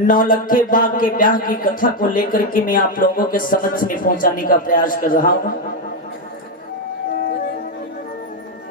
नौलखे बाग के ब्याह की कथा को लेकर के मैं आप लोगों के समक्ष में पहुंचाने का प्रयास कर रहा हूं।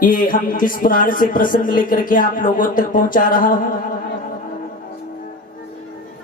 ये हम किस पुराण से प्रसंग लेकर के आप लोगों तक पहुंचा रहा हूं।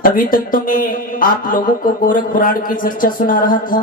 अभी तक तो मैं आप लोगों को गोरख पुराण की चर्चा सुना रहा था,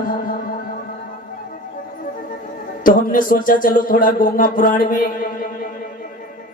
तो हमने सोचा चलो थोड़ा गोंगा पुराण में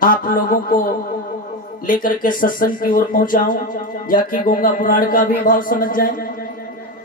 आप लोगों को लेकर के सत्संग की ओर पहुंचाऊं, जाकि गोंगा पुराण का भी भाव समझ जाएं।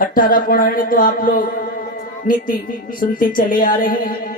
18 पुराण तो आप लोग नीति सुनते चले आ रहे हैं।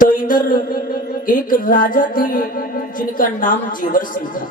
तो इधर एक राजा थे जिनका नाम जेवर सिंह था,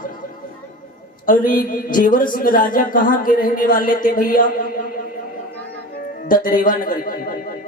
और ये जेवर सिंह राजा कहाँ के रहने वाले थे भैया? ददरेवा नगर के।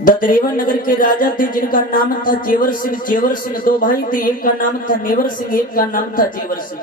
ददरेवा नगर के राजा थे जिनका नाम था जेवर सिंह। जेवर सिंह दो भाई थे, एक का नाम था नेवर सिंह, एक का नाम था जेवर सिंह।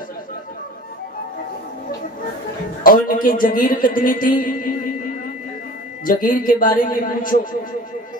और इनकी जगीर कितनी थी? जगीर के बारे में पूछो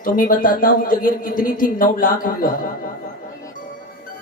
तो मैं बताता हूं जगीर कितनी थी। 9 लाख बीघा।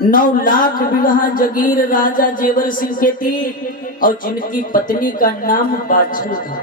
9 लाख बीघा जगीर राजा जेवर सिंह के थी, और जिनकी पत्नी का नाम बाछल था।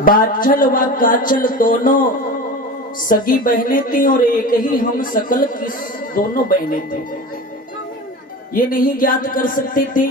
बाछल व काछल दोनों सगी बहनें थी, और एक ही हम सकल की दोनों बहनें थी। ये नहीं ज्ञात कर सकते थे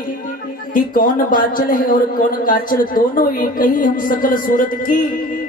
कि कौन बाछल है और कौन काछल, दोनों एक ही हम सकल सूरत की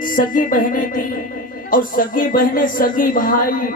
सगी बहनें थी। और सगी बहनें सगी भाई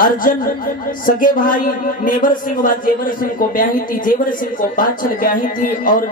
अर्जन सगे भाई नेवर सिंह व जेवर सिंह को ब्याही थी। जेवर सिंह को बाछल ब्याही थी और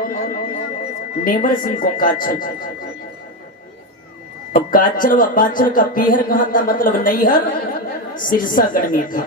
नेवर सिंह को काछल। अब काछल व बाछल का पीहर कहाँ था? मतलब नैहर सिरसागढ़ में था।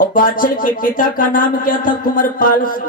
और बाछल के पिता का नाम क्या था? कुंवरपाल सिंह।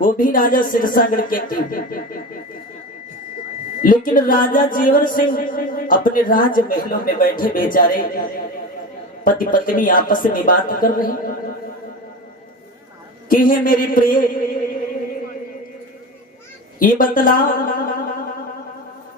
वो भी राजा सिरसागढ़ के थे। लेकिन राजा जेवर सिंह अपने राज महलों में बैठे बेचारे पति पत्नी आपस में बात कर रहे कि है मेरी प्रिय, ये बतलाओ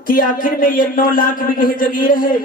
कि आखिर में ये 9 लाख बीघे जगीर है,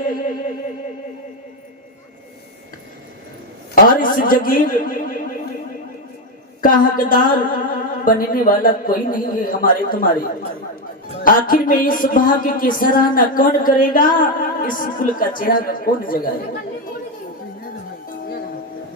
और इस जगीर का हकदार बनने वाला कोई नहीं है हमारे तुम्हारे। आखिर में इस भाग्य की सराहना कौन करेगा? इस कुल का चिराग कौन जगाएगा?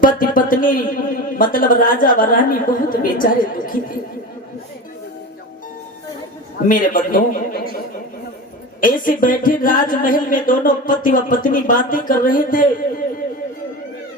पति पत्नी मतलब राजा व रानी बहुत बेचारे दुखी थे। मेरे बंधु ऐसे बैठे राजमहल में दोनों पति व पत्नी बातें कर रहे थे।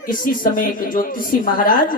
इसी समय एक ज्योतिषी महाराज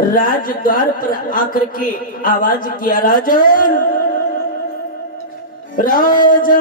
राजद्वार पर आकर के आवाज किया, राजन राजा।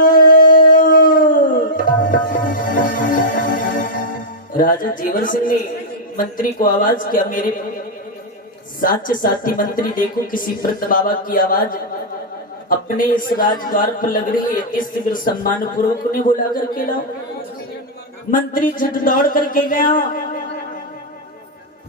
राजा जेवर सिंह ने मंत्री को आवाज किया, मेरे साचे साथी मंत्री देखो किसी वृद्ध बाबा की आवाज अपने इस राजद्वार पर लग रही है, इस शीघ्र सम्मान पूर्वक उन्हें बुला करके लाओ। मंत्री झट दौड़ करके गया,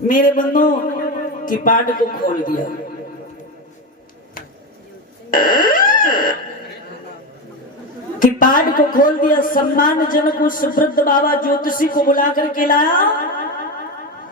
मेरे बंधु किपाट को खोल दिया। किपाट को खोल दिया, सम्मानजनक उस वृद्ध बाबा ज्योतिषी को बुला करके लाया,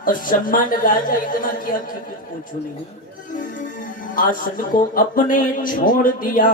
और सम्मान राजा इतना किया कि कुछ पूछो नहीं। आसन को अपने छोड़ दिया,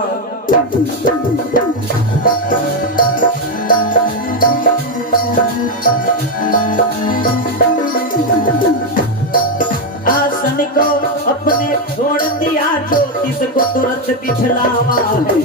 आसन को अपने छोड़ दिया, ज्योतिष को तुरंत बिछलावा है।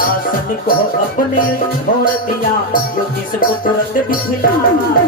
आसन को अपने छोड़ दिया, ज्योतिष को तुरंत बिछलावा है।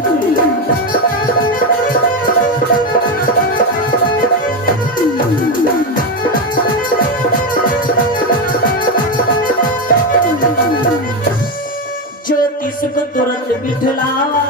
ज्योतिष को तुरंत बिठलावा,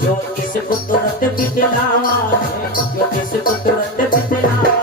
ज्योतिष को तुरंत बिठलावा, ज्योतिष को तुरंत बिठलावा।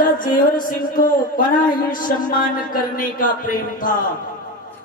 राजा जेवर सिंह को बड़ा ही सम्मान करने का प्रेम था।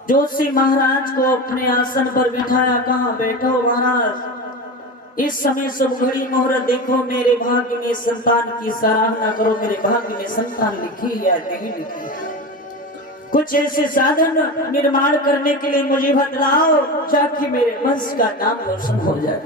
जोशी महाराज को अपने आसन पर बिठाया, कहा बैठो महाराज, इस समय सब घड़ी मोहर देखो, मेरे भाग्य में संतान की सराहना करो, मेरे भाग्य में संतान लिखी है या नहीं लिखी। कुछ ऐसे साधन निर्माण करने के लिए मुझे बतलाओ ताकि मेरे वंश का नाम रोशन हो जाए।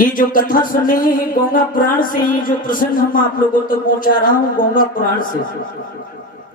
ये जो कथा सुन रहे हैं गंगा पुराण से, ये जो प्रसंग हम आप लोगों तक पहुंचा रहा हूं गंगा पुराण से,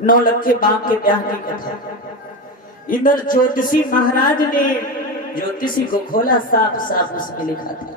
नौलखे बाग के ब्याह की कथा। इधर ज्योतिषी महाराज ने ज्योतिषी को खोला, साफ साफ उसमें लिखा था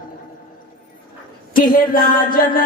कि हे राजन,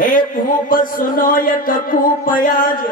हे भूप सुनो यक कूपयाज,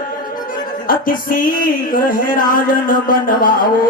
अति शीघ्र है राजन बनवाओ।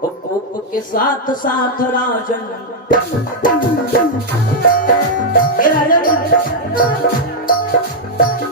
कूप के साथ साथ राजन, हे राजन,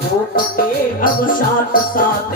कूप के अब साथ साथ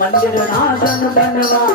मंदिर राजन बनवाओ।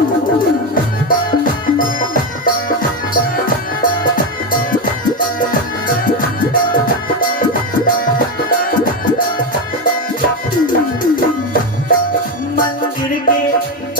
मंदिर के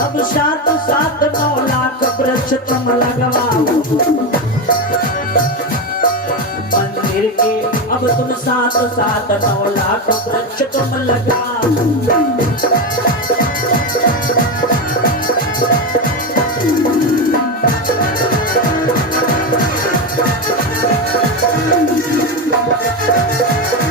अब साथ साथ 9 लाख वृक्ष तुम लगवाओ। मंदिर के अब तुम साथ साथ 9 लाख वृक्ष तुम लगाओ।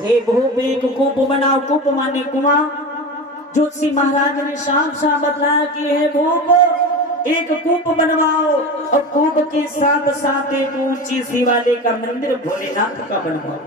हे भूप एक कूप बनाओ, कूप माने कुआं। ज्योतिषी महाराज ने शाम शाम बतलाया कि हे भूप एक कूप बनवाओ और कूप के साथ साथ एक ऊंची शिवालय का मंदिर भोलेनाथ का बनवाओ,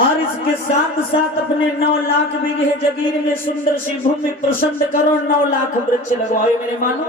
और इसके साथ साथ अपने 9 लाख बीघे जगीर में सुंदर सी भूमि प्रसन्न करो, 9 लाख वृक्ष लगवाओ। मेरे मानो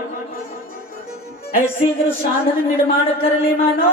ऐसे अगर साधन निर्माण कर ले मानो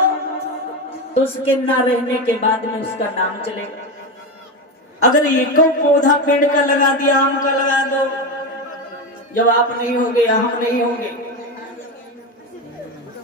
तो उसके ना रहने के बाद में उसका नाम चलेगा। अगर एको पौधा पेड़ का लगा दिया, आम का लगा दो, जब आप नहीं होंगे या हम नहीं होंगे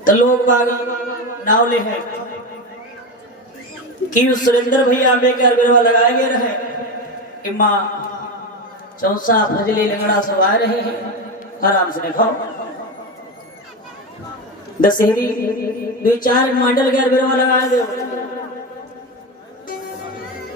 तो लोग बाग नावले हैं कि सुरेंद्र भैया बेकार बेरवा लगाए गए रहे कि माँ चौसा फजली लंगड़ा सब आ रहे हैं, आराम से खाओ। दशहरी 2-4 मॉडल गैर बेरवा लगा दो,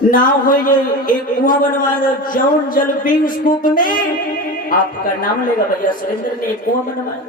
नाव हो जाए, एक कुआं बनवा दो, जौन जल पी उस कूप में आपका नाम लेगा। भैया सुरेंद्र ने एक कुआं बनवाया।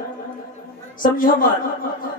समझो बात,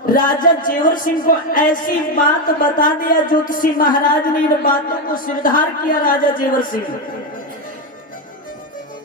राजा जेवर सिंह को ऐसी बात बता दिया ज्योतिषी महाराज ने, इन बातों को सिरधार किया राजा जेवर सिंह।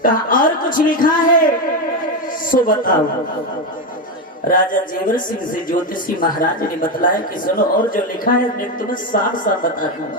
कहा और कुछ लिखा है सो बताओ। राजा जेवर सिंह से ज्योतिषी महाराज ने बतलाया कि सुनो, और जो लिखा है मैं तुम्हें साफ साफ बता दूंगा,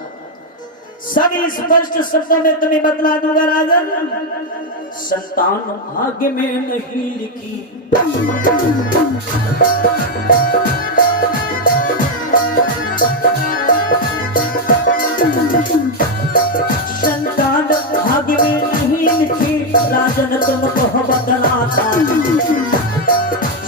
सब स्पष्ट शब्दों में तुम्हें बतला दूंगा। राजन, संतान भाग्य में नहीं लिखी, संतान भाग्य में नहीं लिखी, राजन तुमको बतलाता।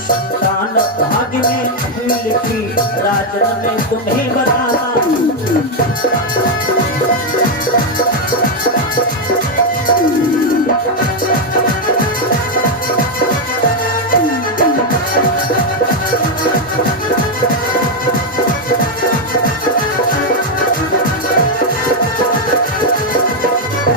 संतान भाग्य में नहीं लिखी, राजन में तुम्हें बताता।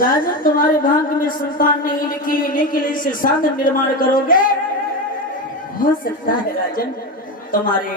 राजन, तुम्हारे भाग्य में संतान नहीं लिखी, लेकिन इसे साधन निर्माण करोगे, हो सकता है राजन तुम्हारे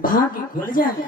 भाग्य खुल जाए।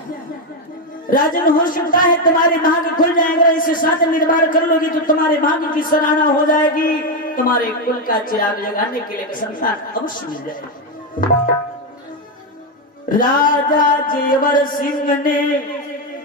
राजन, हो सकता है तुम्हारे भाग्य खुल जाएगा, इसे साधन निर्माण कर लोगी तो तुम्हारे भाग्य की सराहना हो जाएगी, तुम्हारे कुल का चिराग जगाने के लिए संतान अवश्य मिल जाएगी। राजा जेवर सिंह ने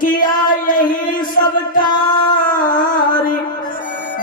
किया यही सब कार्य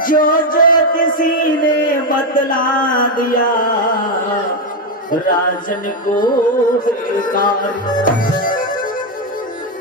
जो ज्योतिषी ने बतला दिया। राजन को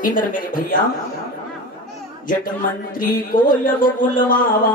इंद्र मेरे भैया जट मंत्री को अब बुलवावा,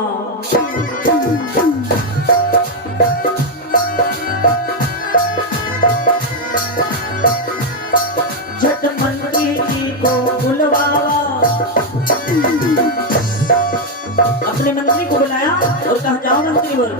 जट मंत्री जी को बुलवावा। अपने मंत्री को बुलाया और कहा जाओ मंत्री बोल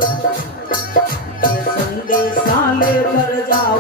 संदेशा लेकर जाओ,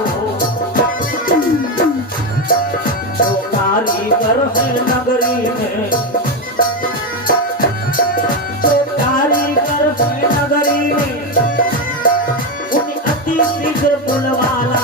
जो कारीगर है नगरी में, जो कारीगर है नगरी में, उन्हें अति शीघ्र बुलवाना।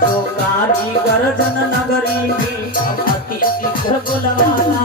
जो कारीगर जन नगरी में अब अति शीघ्र बुलवाना।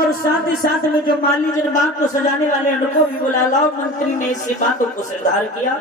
और साथ ही साथ में जो माली जन बाग को सजाने वाले उनको भी बुला लाओ। मंत्री ने इस बातों को सिरदार किया।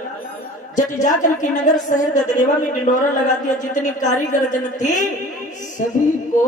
जट जाकर के नगर शहर गदरेवा में ढिंडोरा लगा दिया। जितनी कारीगर जन थी सभी को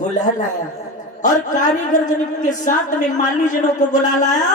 बुला लाया और कारीगर जन के साथ में माली जनों को बुला लाया।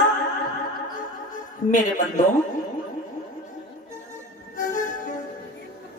मेरे बंधुओं,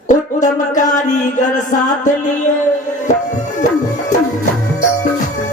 उत्तम कारीगर साथ लिए,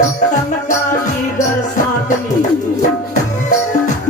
उत्तम कारीगर साथ लिए,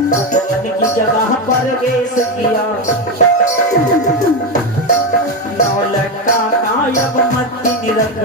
भवन की जगह पर वेश किया। नौलखा कायब मति निरख,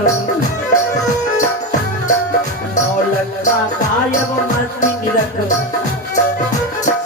नौलखा कायब मति निरख,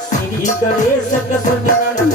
श्री गणेश सुमिरन।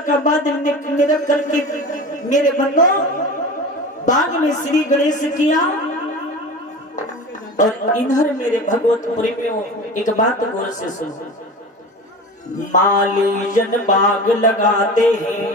का बाद निरख करके मेरे बंदो बाग में श्री गणेश किया। और इधर मेरे भगवत प्रेमियों एक बात गौर से सुनो। माली जन बाग लगाते हैं,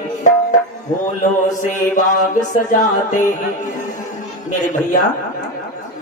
फूलों से बाग सजाते हैं। मेरे भैया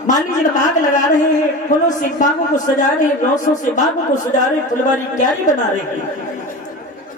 माली जन बाग लगा रहे हैं, फूलों से बागों को सजा रहे हैं, रोसों से बागों को सजा रहे हैं, फुलवारी क्यारी बना रहे हैं।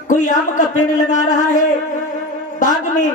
कोई आम का पेड़ लगा रहा है बाग में,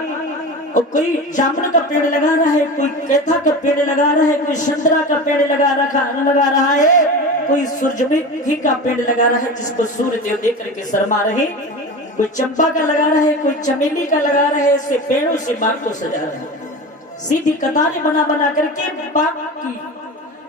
और कोई जामुन का पेड़ लगा रहा है, कोई कैथा का पेड़ लगा रहा है, कोई संतरा का पेड़ लगा रहा है, कोई सूरजमुखी का पेड़ लगा रहा है जिसको सूर्य देव देख करके शर्मा रहे, कोई चंपा का लगा रहा है, कोई चमेली का लगा रहा है। ऐसे पेड़ों से बाग को सजा रहे हैं, सीधी कतारें बना बना करके बाग की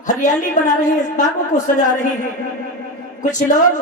हरियाली बना रहे हैं, बागों को सजा रहे हैं। कुछ लोग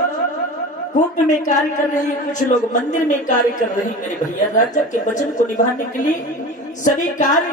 कुंभ में कार्य कर रहे हैं, कुछ लोग मंदिर में कार्य कर रहे हैं। मेरे भैया राजा के वचन को निभाने के लिए सभी कार्य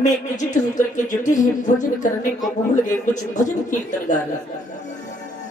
में एकजुट होकर के जुटे हैं। भोजन करने को भूल गए, कुछ भजन कीर्तन गा रहे,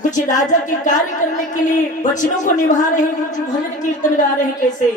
कुछ राजा के कार्य करने के लिए वचनों को निभा रहे हैं, कुछ भजन कीर्तन गा रहे हैं। कैसे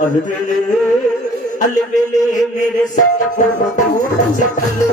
अलबेले अलबेले मेरे सतगुरु अलबेले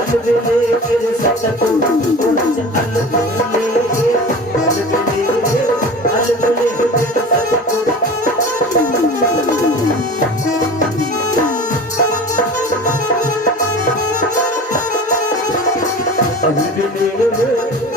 अलबेले मेरे सतगुरु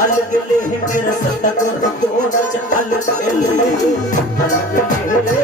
अलबेले मेरा सतगुरु को नच अलबेले अलबेले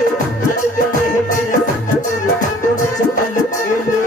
अलबेले मेरा सतगुरु को नच अलबेले।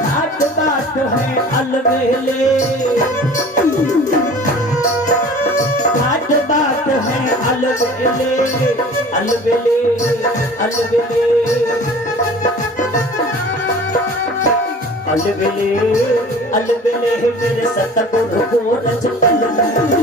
घाट बाट है अलबेले, घाट बाट है अलबेले अलबेले अलबेले अलबेले अलबेले मेरे सतगुरु को नच अलबेले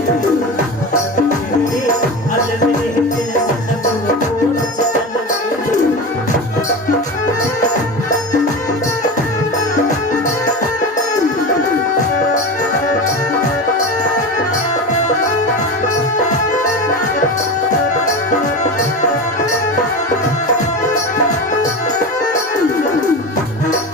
अलबेले मेरे सतगुरु को नच अलबेले।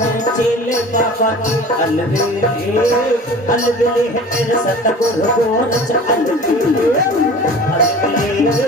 हैं चेले बाबा के अलबेले अलबेले है मेरे सतगुरु गोरच अलबेले अलबेले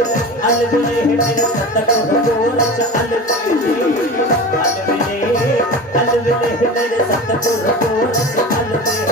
अलबेले है मेरे सतगुरु गोरच अलबेले अलबेले अलबेले है मेरे सतगुरु गोरच अलबेले।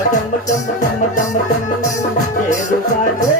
टम टम टम टम टम ये रुबाजे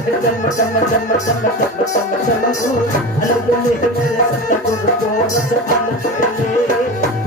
टम टम टम टम टम टम टम अलबेले मेरे सतगुरु गोरच अलबेले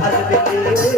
अलबेले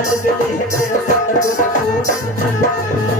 अलबेले मेरे सतगुरु गोरच अलबेले।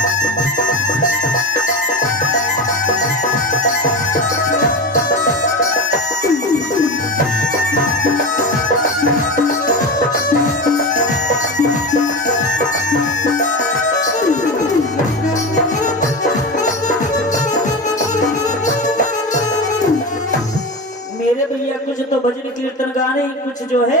कुछ तो भजन कीर्तन गाने, कुछ जो है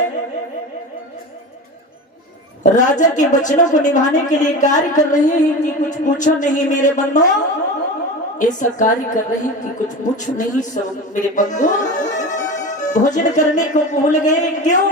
राजा के वचनों को निभाने के लिए कार्य कर रहे हैं कि कुछ पूछो नहीं मेरे बंधु, ऐसा कार्य कर रहे हैं कि कुछ पूछो नहीं सब मेरे बंधु। भोजन करने को भूल गए, क्यों?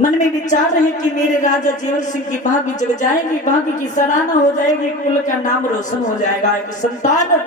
मन में विचार रहे कि मेरे राजा जेवर सिंह की भाग्य जग जाएगी, भाग्य की सराहना हो जाएगी, कुल का नाम रोशन हो जाएगा, एक संतान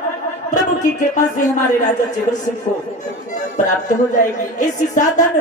प्रभु की कृपा से हमारे राजा जेवर सिंह को प्राप्त हो जाएगी। ऐसी साधन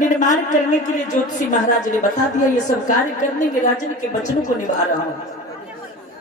निर्माण करने के लिए ज्योतिषी महाराज ने बता दिया, ये सब कार्य करने के राजा के वचनों को निभा रहा हूँ।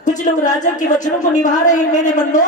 कुछ लोग राजा के वचनों को निभा रहे हैं मेरे बंधु,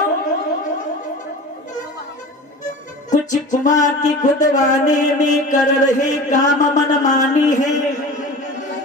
कुछ कुमार की खुदवाने में कर रहे काम मनमानी है।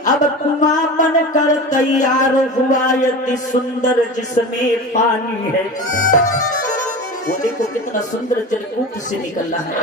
अब कुआं बन कर तैयार हुआ यति सुंदर जिसमें पानी है। वो देखो कितना सुंदर जलकूप से निकल रहा है।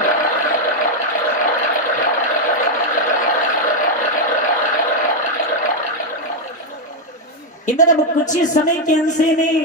इधर अब कुछ ही समय के अंशे में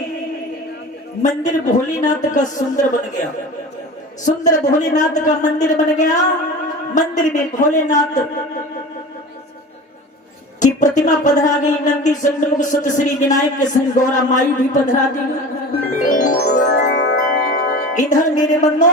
मंदिर भोलेनाथ का सुंदर बन गया, सुंदर भोलेनाथ का मंदिर बन गया। मंदिर में भोलेनाथ की प्रतिमा पधरा गई, नंदी संतमुख सत श्री विनायक के संग गौरा माई भी पधरा दी। इधर मेरे बंधु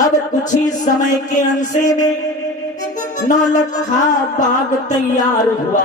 अब कुछ ही समय के अंशे में 9 लखा बाग तैयार हुआ।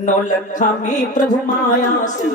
9 लखा में प्रभु माया से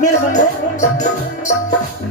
मेरे बंधु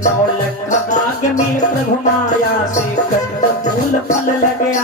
9 लखा बाग में प्रभु माया से कंदमूल फल लग आए।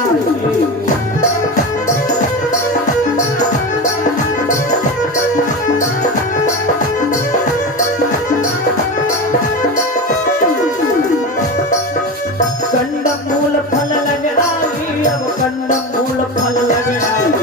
कंदमूल फल लग आई, अब कंदमूल फल लग आई।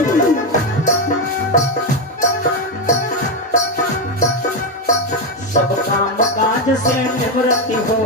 सब काम काज से निवृत्ति हो,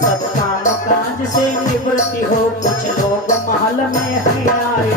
सब काम काज से निवृत्ति हो। कुछ लोग महल में है आए,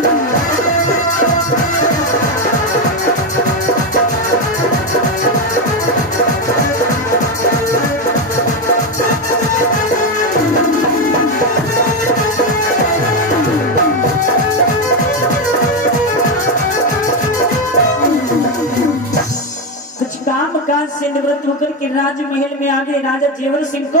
काम काज से निवृत्त होकर के राजमहल में आ गए। राजा जेवर सिंह को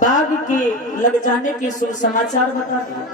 बाघ के लग जाने के शुभ समाचार बता दिए।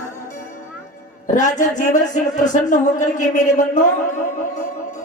राजा जेवर सिंह प्रसन्न होकर के मेरे बंधु,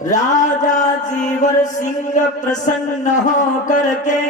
राजा जेवर सिंह प्रसन्न होकर के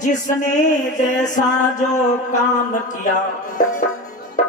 जिसने जैसा जो काम किया,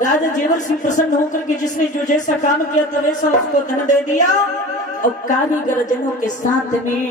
राजा जेवर सिंह प्रसन्न होकर के जिसने जो जैसा काम किया था वैसा उसको धन दे दिया और कारीगर जनों के साथ में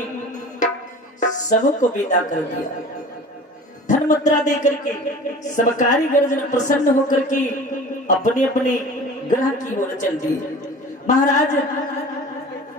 सबको विदा कर दिया। धन मुद्रा दे करके सब कारीगर जन प्रसन्न होकर के अपने अपने ग्रह की ओर चल दिए। महाराज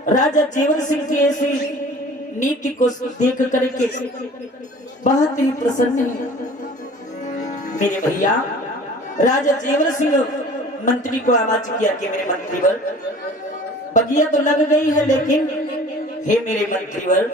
राजा जेवर सिंह की ऐसी नीति को देख करके बहुत ही प्रसन्न है। मेरे भैया राजा जेवर सिंह मंत्री को आवाज किया कि मेरे मंत्रीवर, बगिया तो लग गई है लेकिन हे मेरे मंत्रीवर,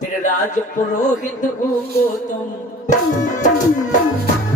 फिर राज पुरोहित को तुम,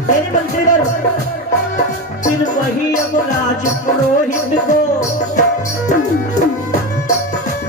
मेरे मंत्रीवर, फिर वही अब राज पुरोहित को,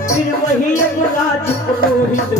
फिर वही अब राज पुरोहित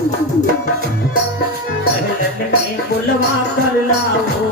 पहलन में बुलवा कर लाओ,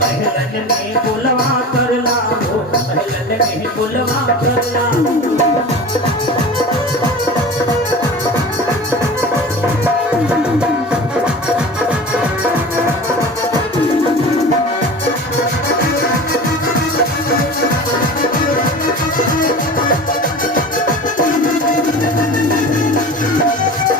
पहलन में बुलवा कर लाओ, पहलन में बुलवा कर लाओ।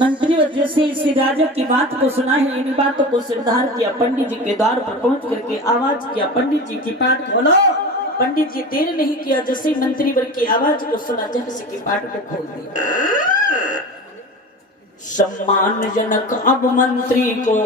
मंत्री और जैसे इसी राजा की बात को सुना है, इन बातों को सिरधार किया, पंडित जी के द्वार पर पहुंच करके आवाज किया, पंडित जी की पाट खोलो। पंडित जी देर नहीं किया, जैसे मंत्री वर्ग की आवाज को सुना जब से की पाट को खोल दिया। सम्मानजनक अब मंत्री को,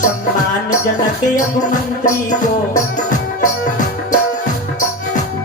सम्मानजनक अब मंत्री को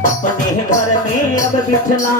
अपने घर में अब बिठला,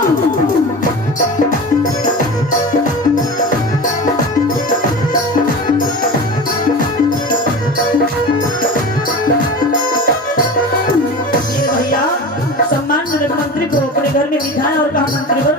मंत्री को अपने घर में बिठाया और कहा मंत्रीवर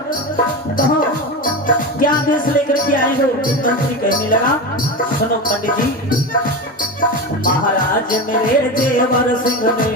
कहो क्या आदेश लेकर के आए हो। मंत्री कहने लगा सुनो पंडित जी, महाराज मेरे जेवर सिंह ने,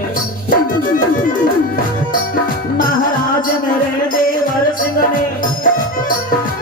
महाराज मेरे जेवर सिंह ने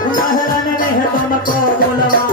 महलन ने तुमको बुलवा,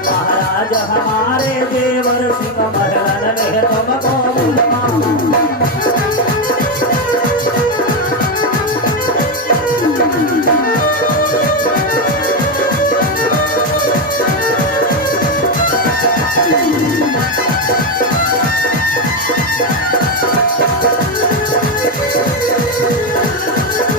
महाराज हमारे जेवर सिंह महलन ने तुमको बुलवा।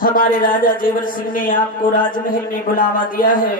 हमारे राजा जेवर सिंह ने आपको राजमहल में बुलावा दिया है।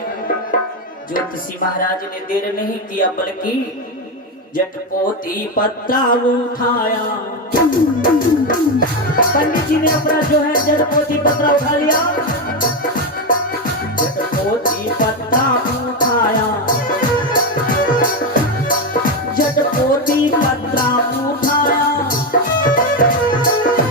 ज्योतिषी महाराज ने देर नहीं किया बल्कि जटपोती पत्ता उठाया। पंडित जी ने अपना जो है जटपोती पत्ता उठा लिया, जटपोती पत्ता उठाया, जटपोती पत्ता उठाया,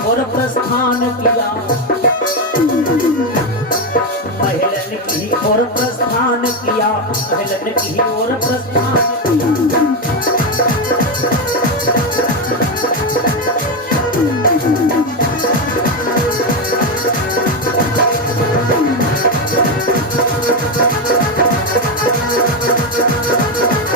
और प्रस्थान किया, महलन की और प्रस्थान किया, महलन की और प्रस्थान किया।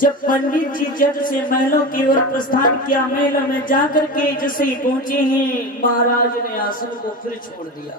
जब पंडित जी जब से महलों की ओर प्रस्थान किया, महलों में जाकर के जैसे ही पहुंचे हैं, महाराज ने आसन को फिर छोड़ दिया।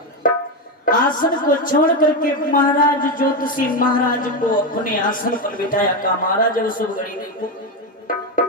आसन को छोड़ करके महाराज ज्योतिषी महाराज को अपने आसन पर बिठाया। कहा महाराज अब शुभ घड़ी देखो,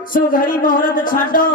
सो घड़ी मुहूर्त छाटो,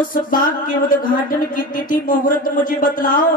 उस बाग के उद्घाटन की तिथि मुहूर्त मुझे बतलाओ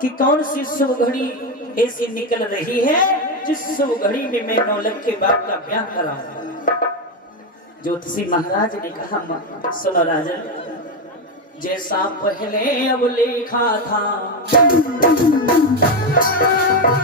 कि कौन सी शुभ घड़ी ऐसी निकल रही है जिस शुभ घड़ी में मैं नौलख के बाग का ब्याह कराऊंगा। ज्योतिषी महाराज ने कहा, सुनो राजन, जैसा पहले अब लिखा था,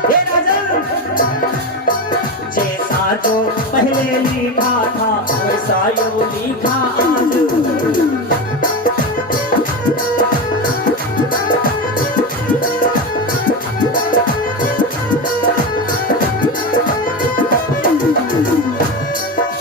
हे राजन, जैसा जो पहले लिखा था वैसा यो लिखा आज।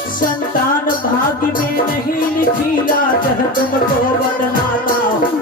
संतान भाग्य में नहीं लिखी आज तुमको बदनाता हूँ।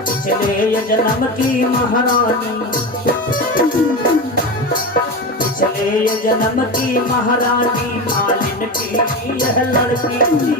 पिछले जन्म की महारानी, पिछले जन्म की महारानी मालिन की यह लड़की थी।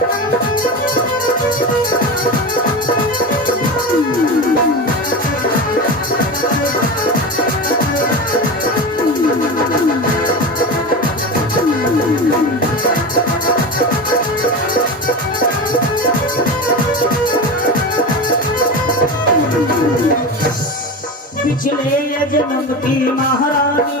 पिछले जन्म की महारानी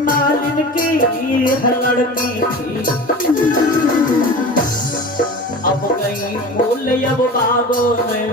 मालिन की यह लड़की थी। अब गई फूल अब बागों में,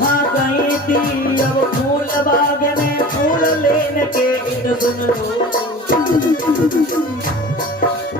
हाँ गई थी अब फूल बाग में, फूल लेने के इत सुन लो।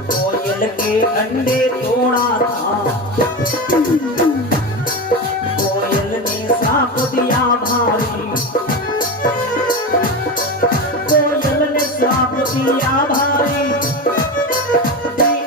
कोयल के अंडे तोड़ा था, कोयल ने साप दिया भारी, कोयल ने साप दिया भारी।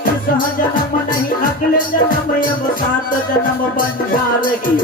इस जन्म नहीं अगले जन्म अब 7 जन्म बन जा रही,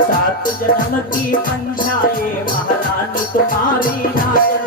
7 जन्म की पंचाए महारानी तुम्हारी नायक।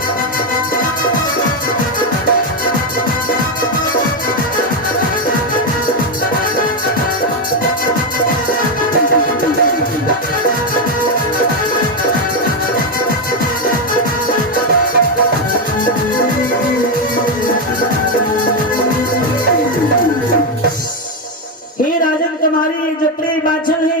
हे राजन, तुम्हारी जितने बाछल है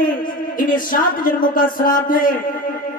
इन्हें 7 जन्मों का श्राप है।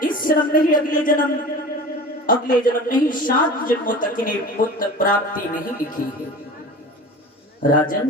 इस जन्म नहीं अगले जन्म, अगले जन्म नहीं 7 जन्मों तक इन्हें पुत्र प्राप्ति नहीं लिखी है राजन।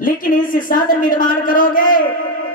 लेकिन इस साधन निर्माण करोगे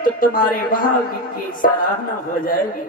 तो तुम्हारे भाग्य की सराहना हो जाएगी,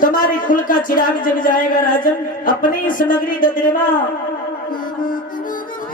तुम्हारे कुल का चिराग जग जाएगा राजन। अपनी इस नगरी ददरेवा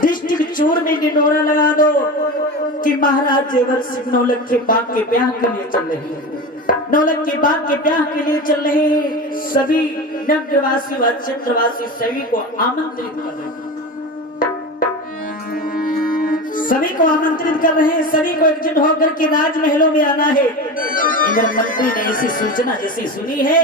डिस्ट्रिक्ट चूर में डिंडोरा लगा दो कि महाराज जेवर सिंह नौलख के बाग के ब्याह के लिए चल रहे हैं, नौलख के बाग के ब्याह के लिए चल रहे हैं। सभी नगरवासी व क्षेत्रवासी सभी को आमंत्रित कर रहे हैं, सभी को आमंत्रित कर रहे हैं, सभी को एकजुट होकर के राजमहलों में आना है। इंद्र मंत्री ने ऐसी सूचना जैसी सुनी है,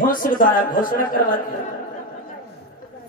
घोषक द्वारा घोषणा करवा दी,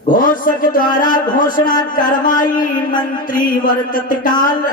घोषक द्वारा घोषणा करवाई। मंत्री वर तत्काल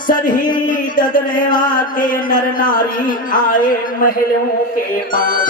सभी ददरेवा के नर नारी आए महलों के पास,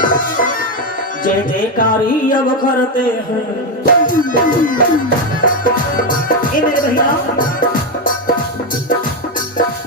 जय जयकारी अब करते हैं। मेरे भैया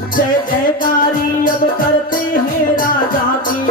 जय जयकारी अब करते हैं राजा की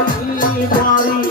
बारी,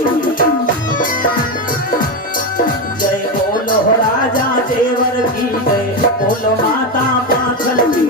जय बोलो राजा जेवर की, जय बोलो माता पाछल की।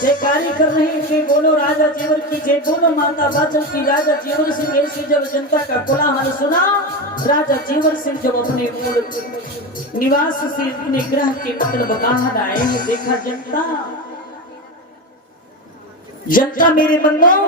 जयकारी कर रहे हैं, जय बोलो राजा जेवर की, जय बोलो माता पाछल की। राजा जेवर सिंह ऐसी जब जनता का कोलाहल सुना, राजा जेवर सिंह जब अपने मूल निवास से अपने ग्रह के मतलब बाहर आए हैं, देखा जनता मेरे बंदों,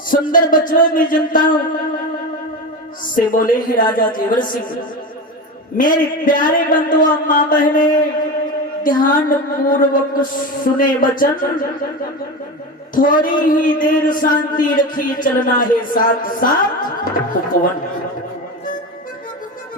सुंदर बच्चों में जनता से बोले हैं राजा जेवर सिंह, मेरे प्यारे बंधु अम्मा बहने, ध्यान पूर्वक सुने वचन, थोड़ी ही देर शांति रखिए, चलना है साथ साथ उपवन।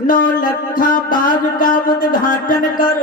9 लखा बाग का उद्घाटन कर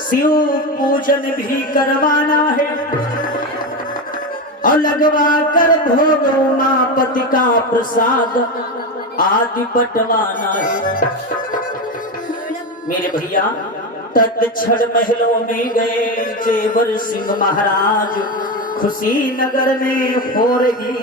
शिव पूजन भी करवाना है, और लगवा कर भोग उमापति का प्रसाद आदि बंटवाना है। मेरे भैया तत्क्षण महलों में गए जेवर सिंह महाराज, खुशी नगर में हो रही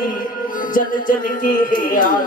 जन जन की हाल।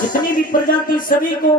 जितनी भी प्रजाति सभी को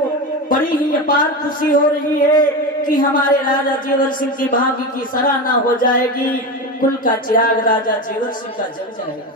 बड़ी ही अपार खुशी हो रही है कि हमारे राजा जेवर सिंह के भाग्य की सराहना हो जाएगी, कुल का चिराग राजा जेवर सिंह का जल जाएगा।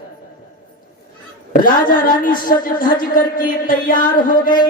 राजा रानी सज धज करके तैयार हो गए।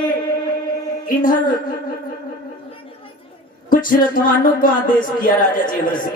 इधर कुछ रथवानों को आदेश किया राजा जेवर सिंह,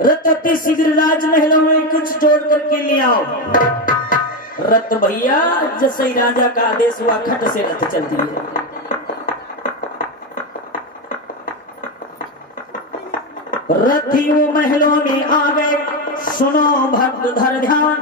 रथ अति शीघ्र राजमहलों में कुछ जोड़ करके ले आओ। रथ भैया जैसे ही राजा का आदेश हुआ, खट से रथ चल दिए। रथियों महलों में आ गए। सुनो भक्त धर ध्यान,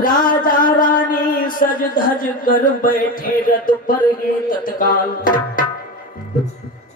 राजा रानी सज धज कर बैठे रथ पर ही तत्काल।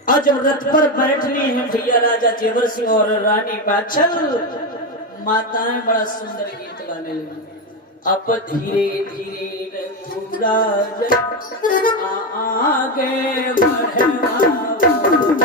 और जब रथ पर बैठने हैं भैया राजा जेवर सिंह और रानी बाछल, माताएं बड़ा सुंदर गीत गाने लगी। अब धीरे धीरे रघुराज आगे बढ़ा,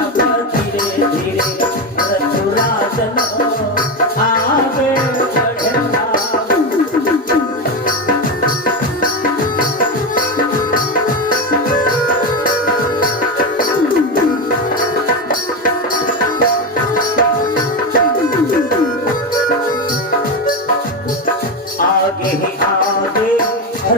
अब धीरे धीरे रघुराज आगे बढ़ा।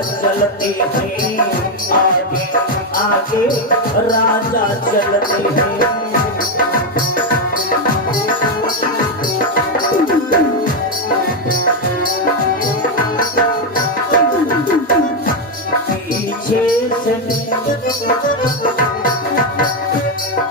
चलते हैं आगे आगे राजा चलते हैं।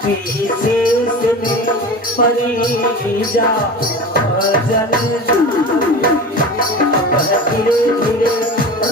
पीछे से परिजा जल धीरे धीरे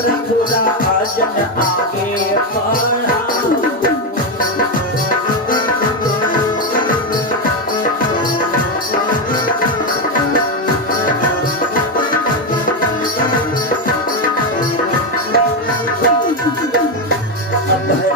रघुराजन आगे बढ़ा।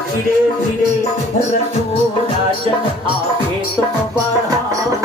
धीरे धीरे रघुराजन आगे तुम बढ़ाओ।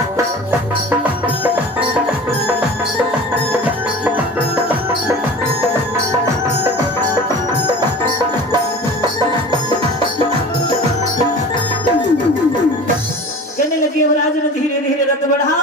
धीरे धीरे रथ बढ़ा।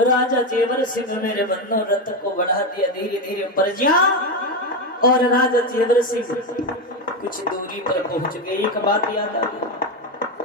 राजा जेवर सिंह मेरे बंधु रथ को बढ़ा दिया धीरे धीरे परजिया, और राजा जेवर सिंह कुछ दूरी पर पहुंच गए। एक बात याद आ गई,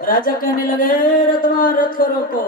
राजा कहने लगे रथवा रथ को रोको।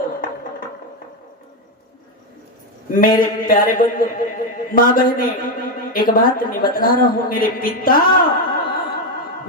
मेरे प्यारे बंधु माँ बहने, एक बात मैं बता रहा हूँ, मेरे पिता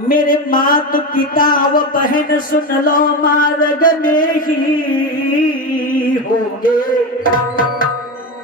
मेरे मात पिता व बहन सुन लो, मार्ग में ही होंगे।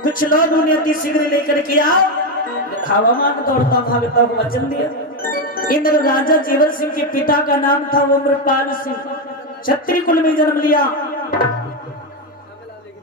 कुछ लोग उन्हें अति शीघ्र लेकर के आओ। हवामान दौड़ता भागता हुआ वचन दिया। इंद्र राजा जेवर सिंह के पिता का नाम था उम्रपाल सिंह, क्षत्रिय कुल में जन्म लिया।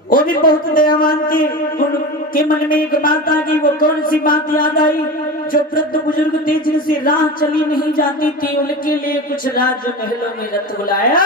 वो भी बहुत दयावान थे। उनके मन में एक बात आ गई। वो कौन सी बात याद आई? जो वृद्ध बुजुर्ग थे जिनसे राह चली नहीं जाती थी, उनके लिए कुछ राजमहलों में रथ बुलाया।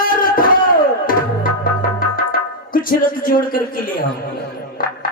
कुछ रथ जोड़ करके ले आओ।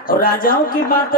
और राजाओं की बात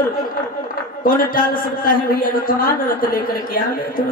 कौन टाल सकता है भैया? रथवान रथ लेकर के आ गए। तो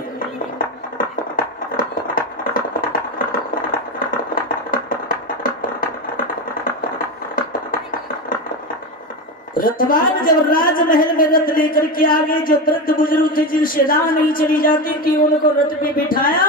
रथवान जब राजमहल में रथ लेकर के आ गए, जो वृद्ध बुजुर्ग थे जिनसे राह नहीं चली जाती थी, उनको रथ पे बिठाया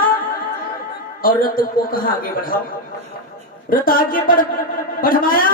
और रथ को कहा आगे बढ़ाओ। रथ आगे बढ़वाया।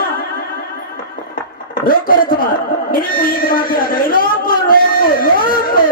रोको रथवान, मेरे को एक बात याद है, रोको रोको रोको।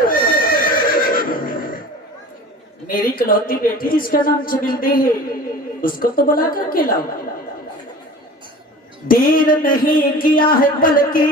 मेरी इकलौती बेटी जिसका नाम छबिलदे है, उसको तो बुला करके लाओ। देर नहीं किया है बल्कि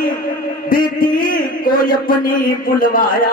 बेटी को अपनी बुलवाया,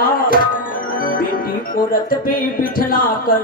बेटी को रथ पे बिठला कर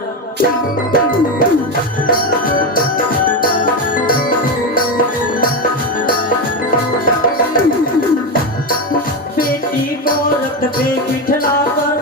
बेटी को रथ पे बिठला कर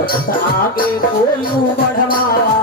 रथ आगे को यूं बढ़वाया,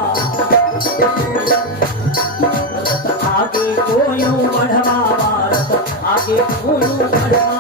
आगे को यूं बढ़ावा, आगे को यूं बढ़ावा।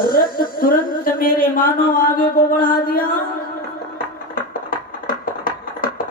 रथ तुरंत मेरे मानो आगे को बढ़ा दिया।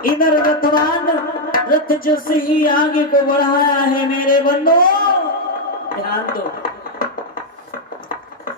इधर रथवान रथ जो से ही आगे को बढ़ाया है मेरे बंदो, ध्यान दो।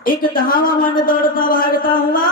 एक धावा मन दौड़ता भागता हुआ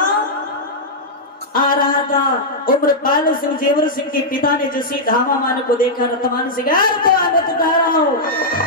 आ रहा था। उम्रपाल सिंह जेवर सिंह के पिता ने जैसे धावा मान को देखा, रथवान से कहा रथ कह रहा हो,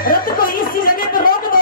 रथ को इसी जगह पर रोक दो।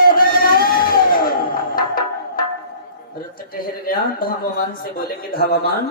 रथ ठहर गया। धावामान से बोले कि धावामान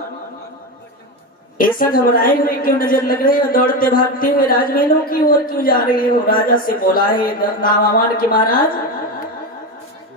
ऐसा घबराए हुए क्यों नजर लग रहे हो, दौड़ते भागते हुए राजमहलों की ओर क्यों जा रहे हो। राजा से बोला है धावामान कि महाराज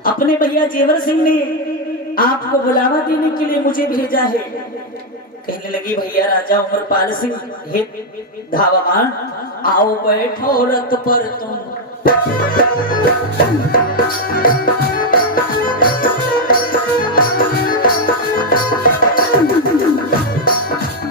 अपने भैया जेवर सिंह ने आपको बुलावा देने के लिए मुझे भेजा है। कहने लगी भैया राजा उम्रपाल सिंह, हे धावामान आओ बैठो रथ पर तुम।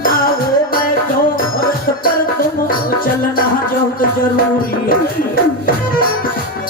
आओ बैठो रथ पर तुम, चलना बहुत जरूरी है।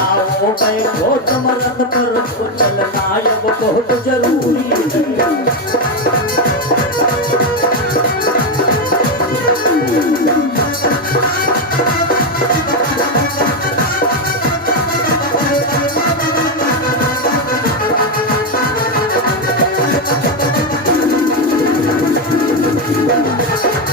आओ बैठो तुम रथ पर, चलना अब बहुत जरूरी है।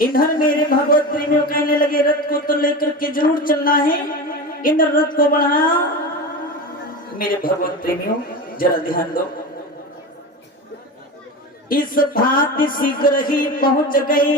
इधर मेरे भगवत प्रेमियों कहने लगे रथ को तो लेकर के जरूर चलना है। इधर रथ को बढ़ाया। मेरे भगवत प्रेमियों जरा ध्यान दो। इस भांति शीघ्र ही पहुंच गए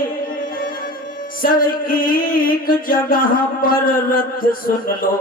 सब एक जगह पर। रथ सुन लो।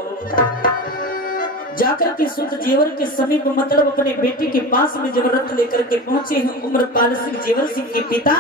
जाकर के सुत जेवर के समीप मतलब अपने बेटे के पास में जब रथ लेकर के पहुंचे हैं उम्रपाल सिंह जेवर सिंह के पिता,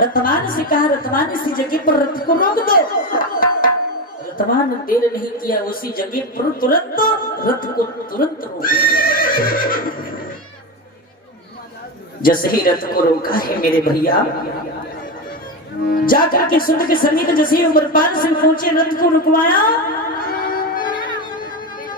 रथवान से कहा रथवान इसी जगह पर रथ को रोक दो। रथवान देर नहीं किया, उसी जगह पर तुरंत रथ को तुरंत रोक दिया। जैसे ही रथ को रोका है मेरे भैया, जाकर के सुत के समीप जैसे ही उम्रपाल सिंह पहुंचे रथ को रुकवाया।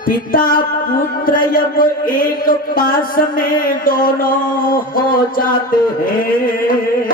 पिता पुत्र जब एक पास में दोनों हो जाते हैं।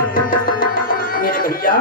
मेरे भैया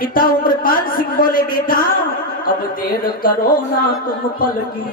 पिता उम्रपाल सिंह बोले बेटा अब देर करो ना तुम पलकी।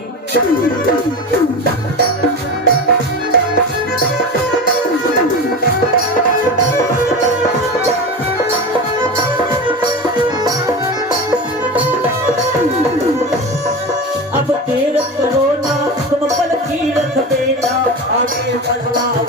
अब देर करो ना तुम पलकी, रथ बेटा आगे बढ़ाओ।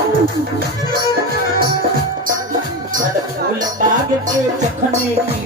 फूल बाग के चखने की,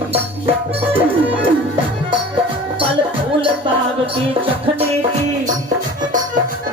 फल फूल बाग के चखने की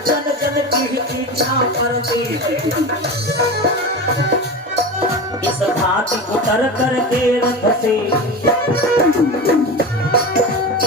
जन जन की इच्छा करती है। इस भांति उतर करके रथ से,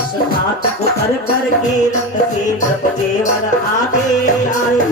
इस भांति उतर करके रथ से जब जेवर आगे आए।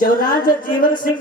जब राजा जेवर सिंह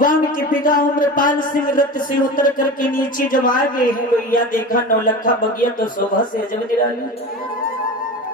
वाम के पिता उम्रपाल सिंह रथ से उतर करके नीचे जब आ गए हैं भैया देखा नौलखा बगिया तो शोभा से अजब निराली।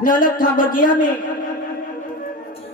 नौलखा बगिया में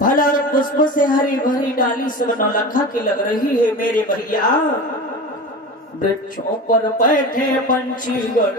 फल और पुष्प से हरी भरी डाली सब नौलखा की लग रही है मेरे भैया। वृक्षों पर बैठे पंछीगण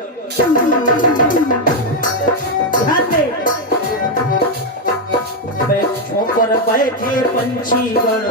वृक्षों पर बैठे पंछीगण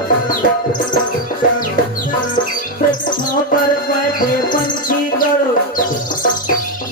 वृक्षों पर बैठे पंछीगण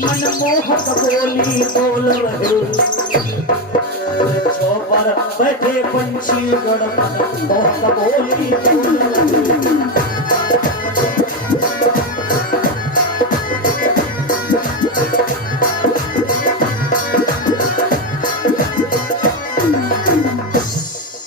मनमोहक बोली बोल रहे। वृक्षों पर बैठे पंछीगण मनमोहक बोली बोल रहे।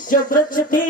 जो वृक्ष थे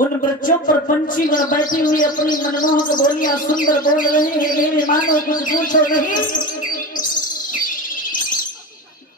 उन वृक्षों पर पंछीगण बैठी हुई अपनी मनमोहक बोलियां सुंदर बोल रहे हैं। मेरे मानो कुछ पूछो नहीं,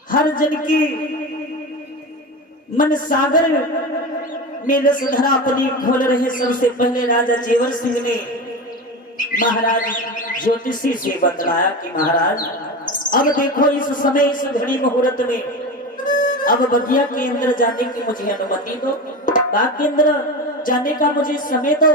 हर जन की मन सागर में रसधारा अपनी खोल रहे। सबसे पहले राजा जेवर सिंह ने महाराज ज्योतिषी से बतलाया कि महाराज अब देखो इस समय इस घड़ी मुहूर्त में अब बगिया के अंदर जाने की मुझे अनुमति दो, बाग के अंदर जाने का मुझे समय दो,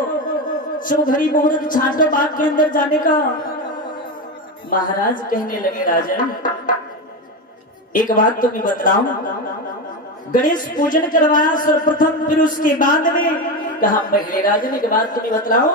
शुभ घड़ी मुहूर्त छाटो बाग के अंदर जाने का। महाराज कहने लगे राजन एक बात तुम्हें बतलाऊं, गणेश पूजन करवाया सर्वप्रथम, फिर उसके बाद में कहा पहले राजन एक बात तुम्हें बतलाओ।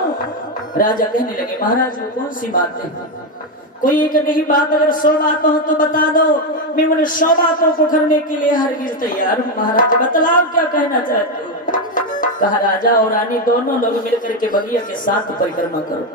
राजा कहने लगे महाराज वो कौन सी बात है? कोई एक नहीं बात, अगर 100 बातें हो तो बता दो, मैं उन 100 बातों को करने के लिए हरगिज तैयार हूँ। महाराज बतलाओ क्या कहना चाहते हो? कहा राजा और रानी दोनों लोग मिलकर के बगिया के साथ परिक्रमा करो।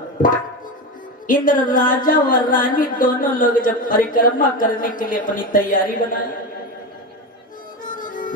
इंद्र राजा और रानी दोनों लोग जब परिक्रमा करने के लिए अपनी तैयारी बनाए,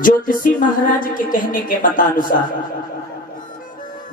ज्योतिषी महाराज के कहने के मतानुसार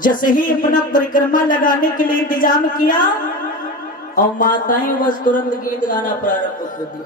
जैसे ही अपना परिक्रमा लगाने के लिए इंतजाम किया और माताएं बस तुरंत गीत गाना प्रारंभ कर दिया।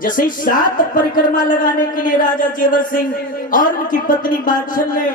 जैसे ही 7 परिक्रमा लगाने के लिए राजा जेवर सिंह और उनकी पत्नी बादशाह ने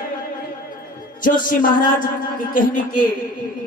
जोशी महाराज के कहने के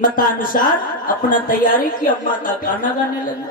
मतानुसार अपना तैयारी की, अब माता गाना गाने लगी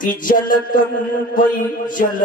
कि जल कंपई जल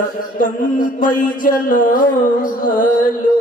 हलो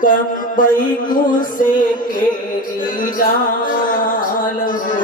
कंपई कुसे केरी डाल हो।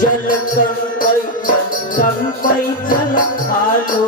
जल कंपई जल आलो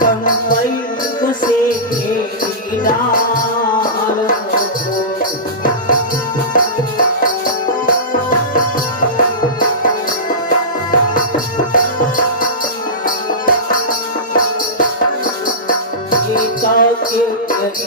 कंपई कुसे केरी डाल हो।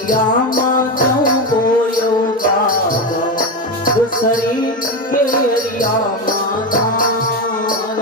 यामा जाऊं बोयो बाबा दूसरी के यामा दान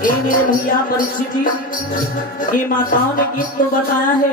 मेरे भैया परिस्थिति ये माताओं ने गीत तो बताया है,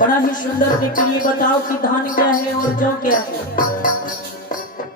बड़ा ही सुंदर के लिए बताओ कि धान क्या है और जौ क्या है।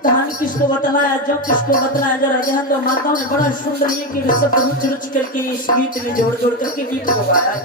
धान किसको बतलाया, जौ किसको बतलाया, जरा ध्यान दो। माताओं ने बड़ा सुंदर ये कि सब रुच रुच करके इस गीत में जोड़ जोड़ करके गीत को गाया है।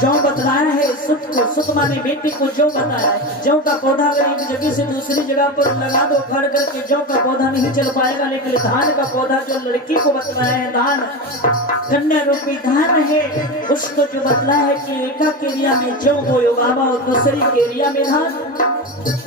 जौ बतलाया है सुत को, सुत माने बेटी को जौ बताया है। जौ का पौधा अगर एक जगह से दूसरी जगह पर लगा दो खड़ करके जौ का पौधा नहीं चल पाएगा, लेकिन धान का पौधा जो लड़की को बतलाया है, धान कन्या रूपी धान है, उसको जो बतलाया है कि एका के एरिया में जौ बोयो बाबा और दूसरी के एरिया में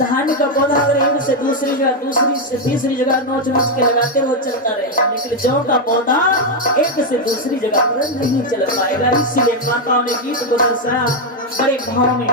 धान का पौधा अगर एक से दूसरी जगह, दूसरी से तीसरी जगह नोच नोच के लगाते वो चलता रहेगा, लेकिन जौ का पौधा एक से दूसरी जगह पर नहीं चल पाएगा। इसीलिए माताओं ने गीत को दर्शाया बड़े भाव में।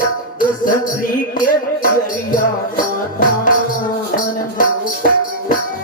सत्री के पियरिया मातान हो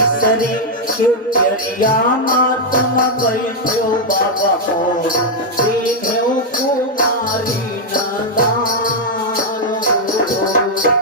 इसरे के पियरिया मातम बैठो बाबा हो देखेओ कुमारी नदान हो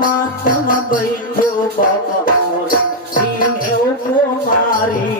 मातम बैठो बाबा और दीनेओ कुमारी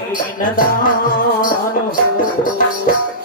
नदान हो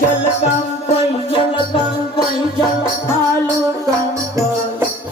जल कंपई जल हालू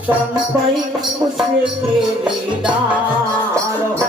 कंपई उसे के दीदार हो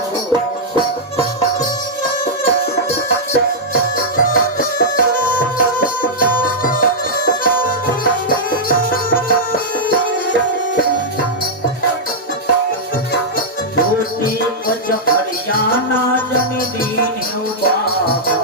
हरियाणा जन दीन बाबा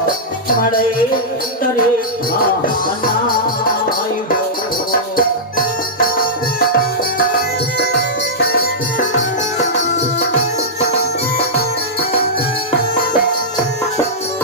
मरे तरे खानाई हो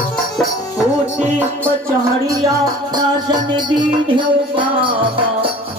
ऊटी पचहरिया ना जन दीन बाबा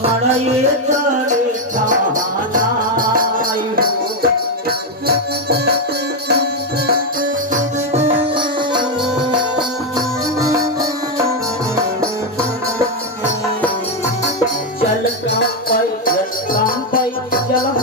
मरे तरे खानाई हो जल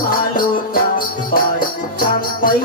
हालो कंपई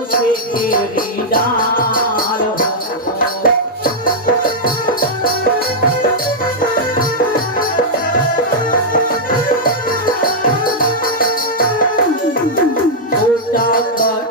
उसे केरी डाल हो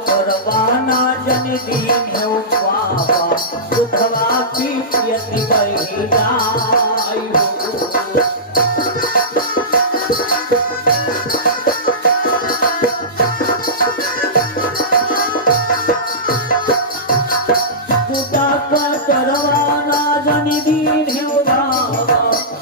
करवाना जन दीन हो बाबा बुधवा पीछयति बही जाई हो करवाना जन दीन हो बाबा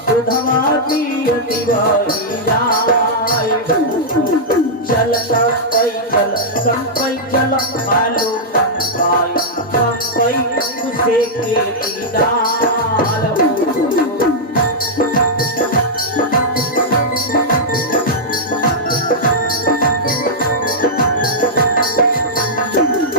बुधवा पीछयति बही जाई हो चल कंपई चल आलू कंपई उसे केरी डाल हो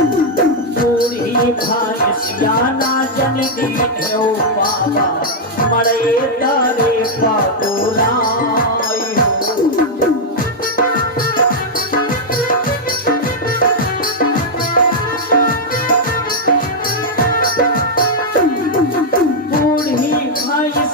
बूढ़ी भाई सियाना जन दीन हो बाबा मरे तारे पागुराई हो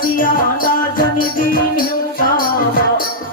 सियाना जन दीन हो बाबा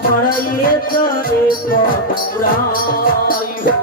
मरे तरे पागुराई हो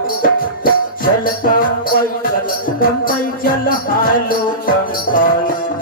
चल कंपई चल हालो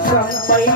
कंपई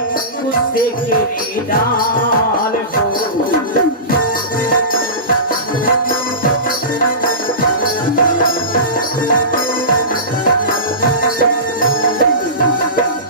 उसे केरी डाल हो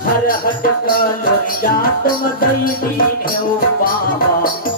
हर हट कलोरिया तुम दई दीन हो बाबा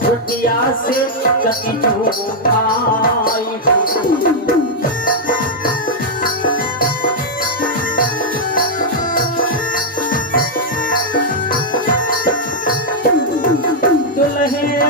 रुटिया से कति चूकाई हो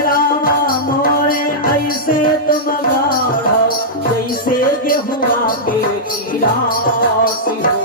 रामा मोरे ऐसे तुम बाढ़ो जैसे गेहुआ के गिरासी हो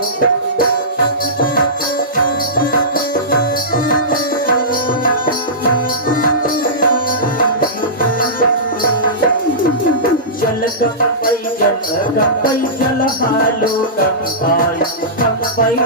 चल कंपई चल हालो कंपई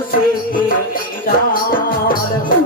उसे के डाल हो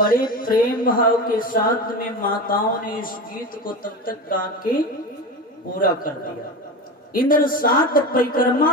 बड़े प्रेम भाव के साथ में माताओं ने इस गीत को तब तक गा के पूरा कर दिया। इधर 7 परिक्रमा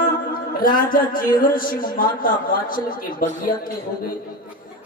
राजा जेवर सिंह माता बाचल के बगिया के हो गए।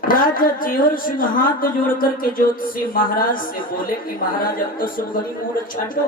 राजा जेवर सिंह हाथ जोड़ करके ज्योतिषी महाराज से बोले कि महाराज अब तो शुभ घड़ी मुहूर्त छाटो।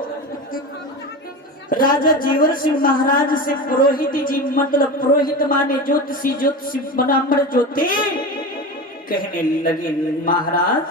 राजा जेवर सिंह महाराज से पुरोहित जी, मतलब पुरोहित माने ज्योतिषी, ज्योतिषी ब्राह्मण ज्योति कहने लगे। महाराज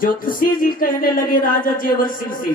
ज्योतिषी जी कहने लगे राजा जेवर सिंह से,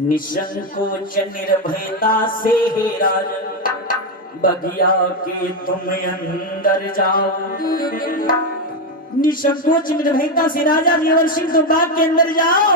निसंकोच निर्भयता से हे राजन बगिया के तुम अंदर जाओ। निसंकोच निर्भयता से राजा जेवर सिंह तुम बाग के अंदर जाओ।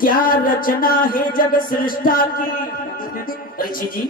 क्या रचना है जग सृष्टा की, ऋषि जी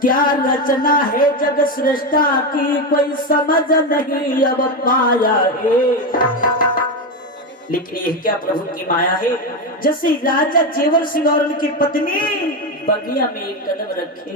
क्या रचना है जग सृष्टा की, कोई समझ नहीं अब पाया है। लेकिन यह क्या प्रभु की माया है। जैसे राजा जेवर सिंह और उनकी पत्नी बगिया में एक कदम रखे,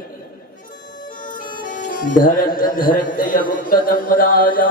धरत धरत अब कदम राजा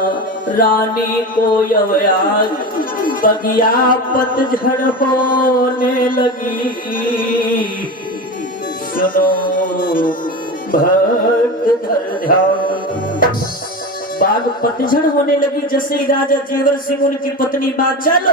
रानी को यवयाज, बगिया पतझड़ होने लगी, सुनो भक्त धर ध्यान। बाग पतझड़ होने लगी। जैसे ही राजा जेवर सिंह उनकी पत्नी बाचल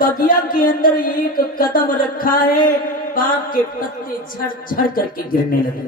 बगिया के अंदर एक कदम रखा है, बाग के पत्ते झड़ झड़ करके गिरने लगे।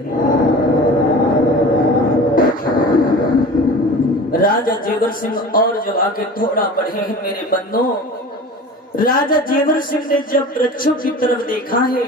राजा जेवर सिंह और जब आगे थोड़ा बढ़े हैं मेरे बंधुओं, राजा जेवर सिंह ने जब वृक्षों की तरफ देखा है,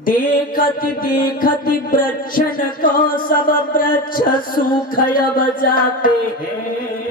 देखत देखत वृक्षन को सब वृक्ष सूख जाते हैं।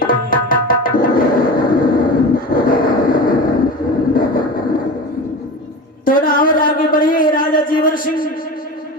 थोड़ा और आगे बढ़े, राजा जेवर सिंह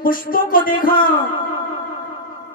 पुष्पों को देखा,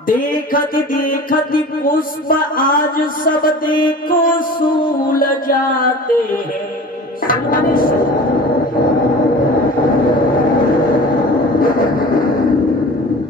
देखत देखत पुष्प आज सब देखो सूल जाते हैं।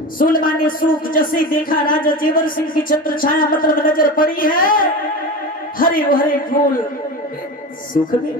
सूल माने सूख। जैसे ही देखा राजा जेवर सिंह की छत्र छाया मतलब नजर पड़ी है, हरे हरे फूल सूख गए।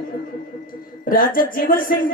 राजा जेवर सिंह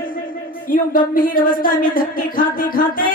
यूं गंभीर अवस्था में धक्के खाते खाते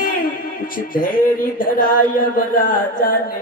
कुछ धैर्य धराय राजा ने,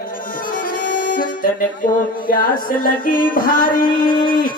तन को प्यास लगी भारी,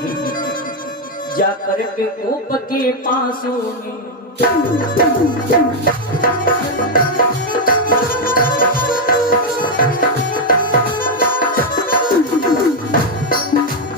जाकर के कूप के पासों में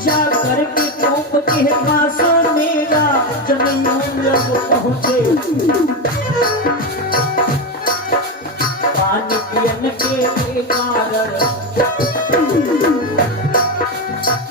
जाकर के कूप के पासों में पहुंचे, पानी पियन के कारण,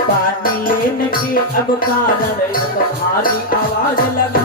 पानी लेने के अब कारण भारी आवाज लगा।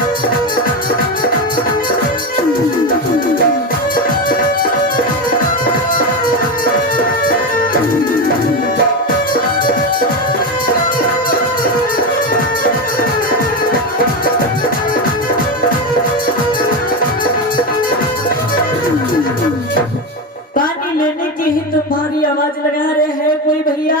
पानी लेने की ही तो भारी आवाज लगा रहे हैं कोई भैया,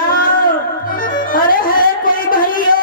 अरे है कोई भैया।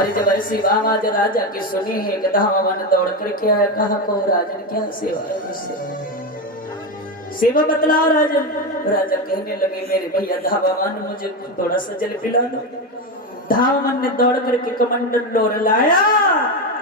अरे जब ऐसी आवाज राजा की सुनी है, गधावन दौड़ करके आया, कहा को राजन क्या सेवा है मुझसे, सेवा बतलाओ राजन। राजा कहने लगे मेरे भैया धावावन मुझे थोड़ा सा जल पिला दो। धावावन ने दौड़ करके कमंडल डोर लाया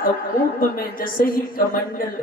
और कूप में जैसे ही कमंडल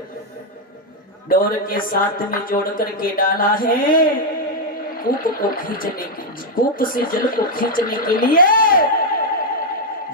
डोर के साथ में जोड़ करके डाला है, कूप को खींचने की, कूप से जल को खींचने के लिए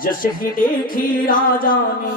जैसे ही देखी राजा ने,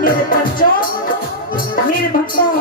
मेरे बच्चों मेरे भक्तों,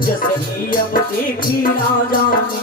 जैसे ही अब देखी राजा ने,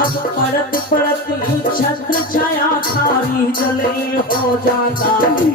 अब पड़त पड़त छत्र छाया खारी जले हो जाता है।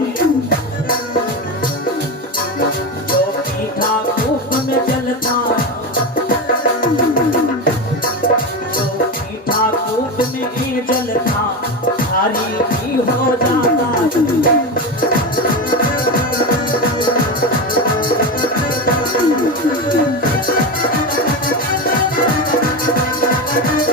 जो मीठा कूप में जल था, जो मीठा कूप में जल था, खारी भी हो जाता है।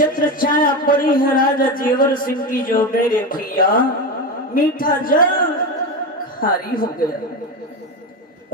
छत्र छाया पड़ी है राजा जेवर सिंह की, जो मेरे भैया मीठा जल खारी हो गया।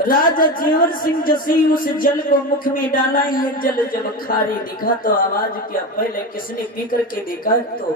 राजा जेवर सिंह जैसे ही उस जल को मुख में डाला है, जल जब खारी दिखा तो आवाज क्या, पहले किसने पी करके देखा तो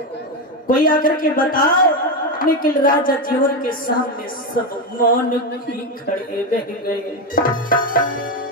कोई आकर के बताओ। लेकिन राजा जेवर के सामने सब मौन ही खड़े रह गए।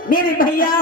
मेरे भैया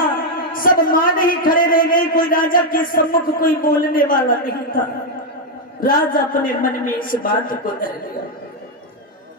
सब मौन ही खड़े रह गए, कोई राजा के सम्मुख कोई बोलने वाला नहीं था। राजा अपने मन में इस बात को धर लिया,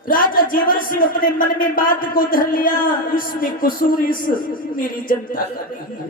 राजा जेवर सिंह अपने मन में बात को धर लिया, इसमें कसूर इस मेरी जनता का नहीं है।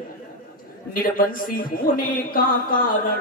निर्वंशी होने का कारण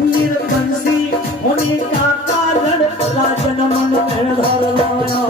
निर्वंशी होने का कारण राजन मन में धर लाया।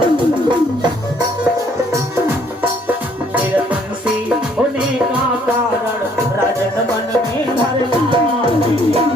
निर्वंशी होने का कारण राजन मन में धर लाया।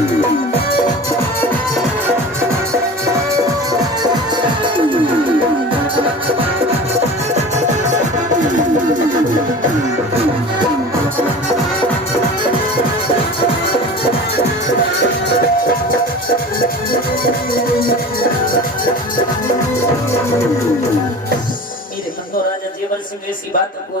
मेरे बंधु राजा जेवर सिंह ऐसी बात को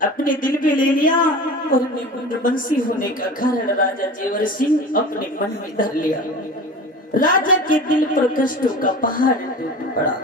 अपने दिल पे ले लिया और निर्वंशी होने का कारण राजा जेवर सिंह अपने मन में धर लिया। राजा के दिल पर कष्टों का पहाड़ टूट पड़ा।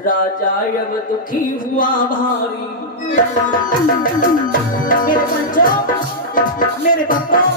राजा अब दुखी हुआ भारी। मेरे बच्चों, मेरे बच्चों,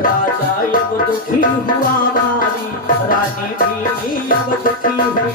राजा अब दुखी हुआ भारी, रानी भी अब दुखी हुई।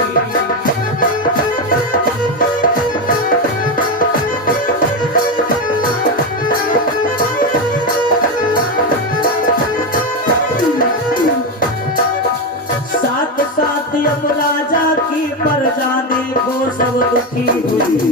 साथ साथ अब राजा की प्रजा देखो सब दुखी हुई।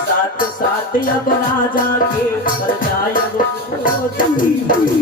साथ साथ अब राजा के प्रजा अब दुखी हुई।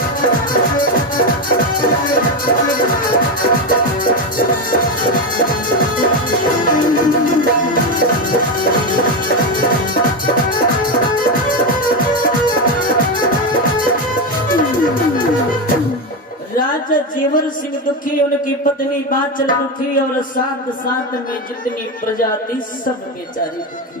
राजा जेवर सिंह दुखी, उनकी पत्नी बाचल दुखी और साथ साथ में जितनी प्रजा थी सब बेचारी दुखी।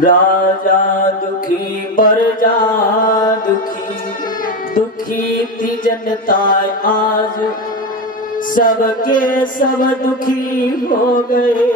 राजा दुखी प्रजा दुखी, दुखी थी जनता आज, सबके सब दुखी हो गए।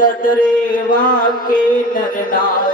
ददरेवा के नर नार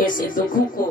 ऐसे दुखों को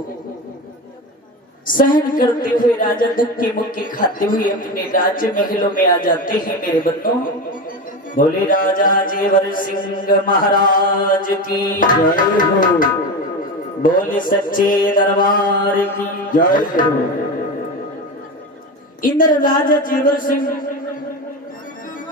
सहन करते हुए राजा धक्के मुक्के खाते हुए अपने राज्य महलों में आ जाते हैं। मेरे बंधुओं, बोले राजा जेवर सिंह महाराज की जय हो, बोले सच्चे दरबार की जय हो। इंद्र राजा जेवर सिंह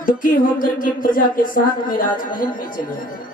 दुखी होकर के प्रजा के साथ में राजमहल में चले गए।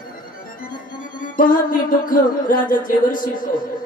बहुत ही दुख राजा जेवर सिंह को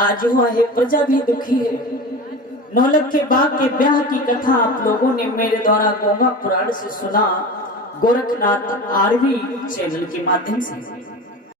आज हुआ है, प्रजा भी दुखी है। नौलख के बाग के ब्याह की कथा आप लोगों ने मेरे द्वारा गोमा पुराण से सुना, गोरखनाथ आरवी चैनल के माध्यम से।